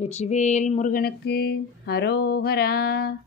வெற்றிவேல் முருகனுக்கு அரோகரா.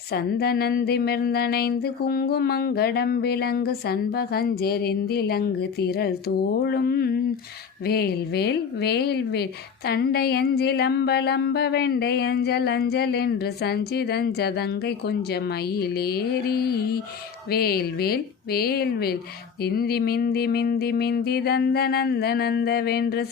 சந்தனந்தி மிர்ந்தனைந்து குங்குமங்கடம் விலங்கு சண்பகஞ்செறிந்திலங்கு திரள் தோளும் வேல் வேல் வேல் வேல் தண்டையஞ்சிலம்பலம்ப வெண்டையஞ்சல் அஞ்சல் என்று சஞ்சிதஞ்சதங்கை கொஞ்ச மயிலேறி வேல் வேல் வேல் வேல் இந்தி மிந்தி மிந்தி மிந்தி தந்த நந்த நந்த வென்று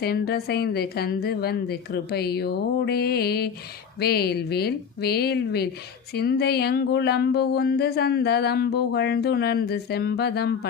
சென்றசைந்து கந்து வந்து கிருபையோடே வேல் வேல் வேல் வேல் சிந்தையங்குளம்பு உந்து சந்ததம்புகழ்ந்துணர்ந்து செம்பதம்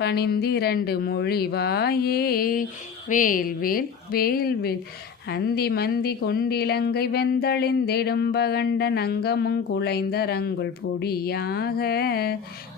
பணிந்திரண்டு மொழிவாயே வேல் வேல் வேல் வேல் அந்தி மந்தி கொண்டிலங்கை வெந்தளிந்திடும்பகண்ட நங்கமுங் குலைந்தரங்குள் பொடியாக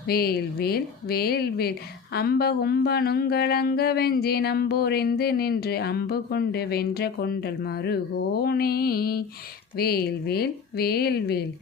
வேல் வேல் வேல் வேல் அம்ப கும்பனுங்களங்க வெஞ்சி நம்புரிந்து நின்று அம்பு கொண்டு வென்ற கொண்டல் மருகோனே வேல் வேல் வேல் வேல்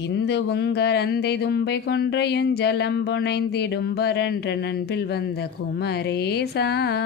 இந்து உங்கரந்தை தும்பை கொன்றையுஞ்சலம்புனைந்திடும்பரன்ற நண்பில் வந்த குமரேசா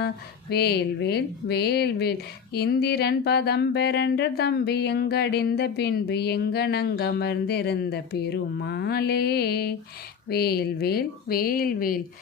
வேல் வேல் வேல் வேல் இந்திரன் பதம் பெறன்ற தம்பி எங்கடிந்த பின்பு எங்கனங்கமர்ந்திருந்த பெருமாளே வேல் வேல் வேல் வேல்.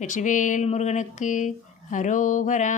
வெற்றிவேல் முருகனுக்கு அரோகரா.